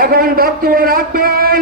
এখন বক্তব্য রাখবেন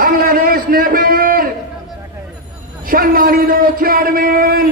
বাংলাদেশ নেপের সম্মানিত চেয়ারম্যান,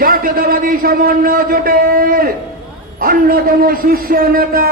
জাতীয়তাবাদী সমন্বয় জোটের অন্যতম শীর্ষ নেতা,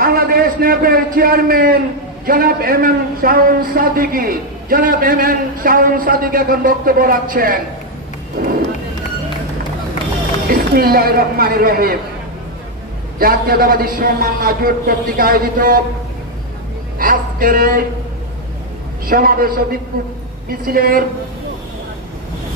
বাংলাদেশ নেপের চেয়ারম্যান জনাব এম এম শাওন সাদিকী। জনাব এম এম শাওন সাদিকী এখন বক্তব্য রাখছেন। বিসমিল্লাহির রহমানির রহিম। জাতীয়তাবাদী সমন্বয় জোট কর্তৃক আয়োজিত আজকের এই সমাবেশ ও বিক্ষোভ মিছিলের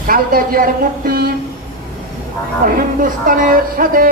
খালেদা জিয়ার মুক্তি, হিন্দুস্তানের সাথে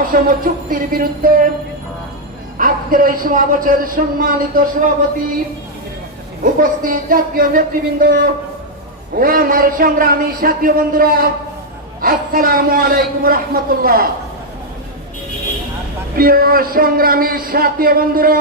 অসম চুক্তির বিরুদ্ধে আজকের এই সমাবেশের সম্মানিত সভাপতি, উপস্থিত জাতীয় নেতৃবৃন্দ ও আমার সংগ্রামী সাথী বন্ধুরা, আসসালামু আলাইকুম রহমতুল্লাহ। প্রিয় সংগ্রামী সাথী বন্ধুরা,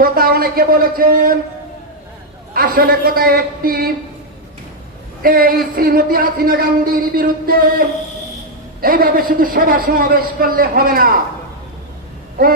কথা অনেকে বলেছেন, আসলে কথা একটি, এই শ্রীমতী হাসিনা গান্ধীর বিরুদ্ধে এইভাবে শুধু সভা সমাবেশ করলে হবে না। ও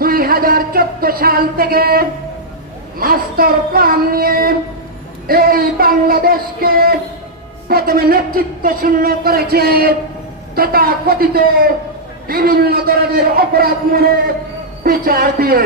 2014 সাল থেকে মাস্টার প্ল্যান নিয়ে এই বাংলাদেশকে প্রথমে নেতৃত্ব শূন্য করেছে, তথা কথিত বিভিন্ন ধরনের অপরাধমূলক বিচার দিয়ে।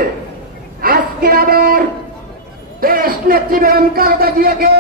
আজকে আবার দেশ নেত্রী বেগম খালেদা জিয়াকে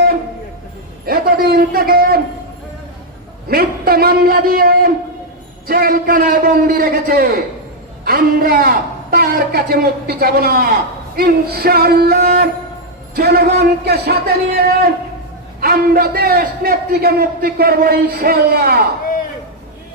এতদিন থেকে মিথ্যা মামলা দিয়ে জেলখানায় বন্দি রেখেছে। আমরা তার কাছে মুক্তি চাব না। ইনশাআল্লাহ জনগণকে সাথে নিয়ে আমরা দেশ নেত্রীকে মুক্তি করব ইনশাআল্লাহ।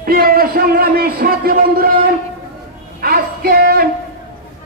প্রিয় সংগ্রামী সাথী বন্ধুরা, আজকে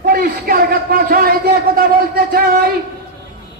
পরিষ্কার ভাষায় যে কথা বলতে চাই,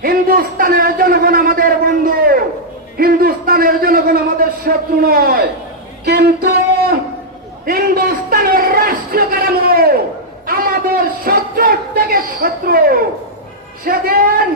হিন্দুস্তানের জনগণ আমাদের বন্ধু, হিন্দুস্তানের জনগণ আমাদের শত্রু নয়। কিন্তু হিন্দুস্তানের রাষ্ট্রীয় কাঠামো আমাদের শত্রুর থেকে শত্রু। সেদিন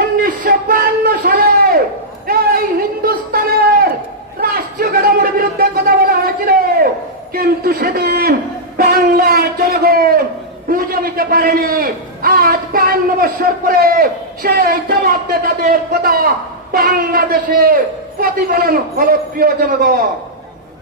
1952 সালে এই হিন্দুস্তানের রাষ্ট্রীয় কাঠামোর বিরুদ্ধে কথা বলা হয়েছিল, কিন্তু সেদিন বাংলার জনগণ বুঝে নিতে পারেনি। আজ 52 বছর পরে সেই জবাবদাতাদের কথা বাংলাদেশে প্রতিফলন হল। প্রিয় জনগণ,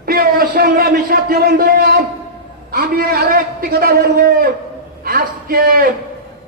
প্রিয় সংগ্রামী সাথী বন্ধুরা, আমি আরো একটি কথা বলবো। আজকে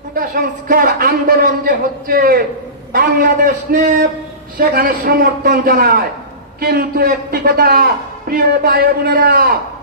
কোটা সংস্কার আন্দোলন যে হচ্ছে, বাংলাদেশ নেপ সেখানে সমর্থন জানায়। কিন্তু একটি কথা, প্রিয় ভাই বোনেরা,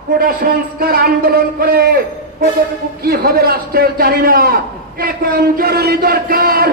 কোটা সংস্কার আন্দোলন করে কতটুকু কি হবে রাষ্ট্রের জানি না। এখন জরুরি দরকার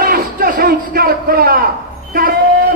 রাষ্ট্র সংস্কার করা, কারণ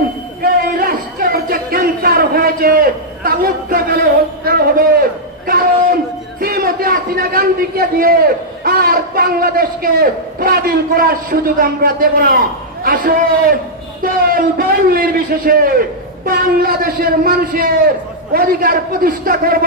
এই রাষ্ট্রের যে ক্যান্সার হয়েছে তা উঠতে গেলে উঠতে হবে। কারণ শ্রীমতী হাসিনা গান্ধীকে দিয়ে আর বাংলাদেশকে স্বাধীন করার সুযোগ আমরা দেব না। আসুন দল বল নির্বিশেষে বাংলাদেশের মানুষের অধিকার প্রতিষ্ঠা করব,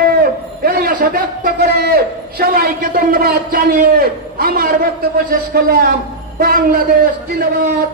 এই আশা ব্যক্ত করে সবাইকে ধন্যবাদ জানিয়ে আমার বক্তব্য শেষ করলাম। বাংলাদেশ জিন্দাবাদ,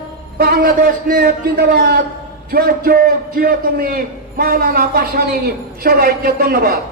বাংলাদেশ নেপ জিন্দাবাদ, যোগ যোগ জিও তুমি, মাওলানা ভাসানী। সবাইকে ধন্যবাদ।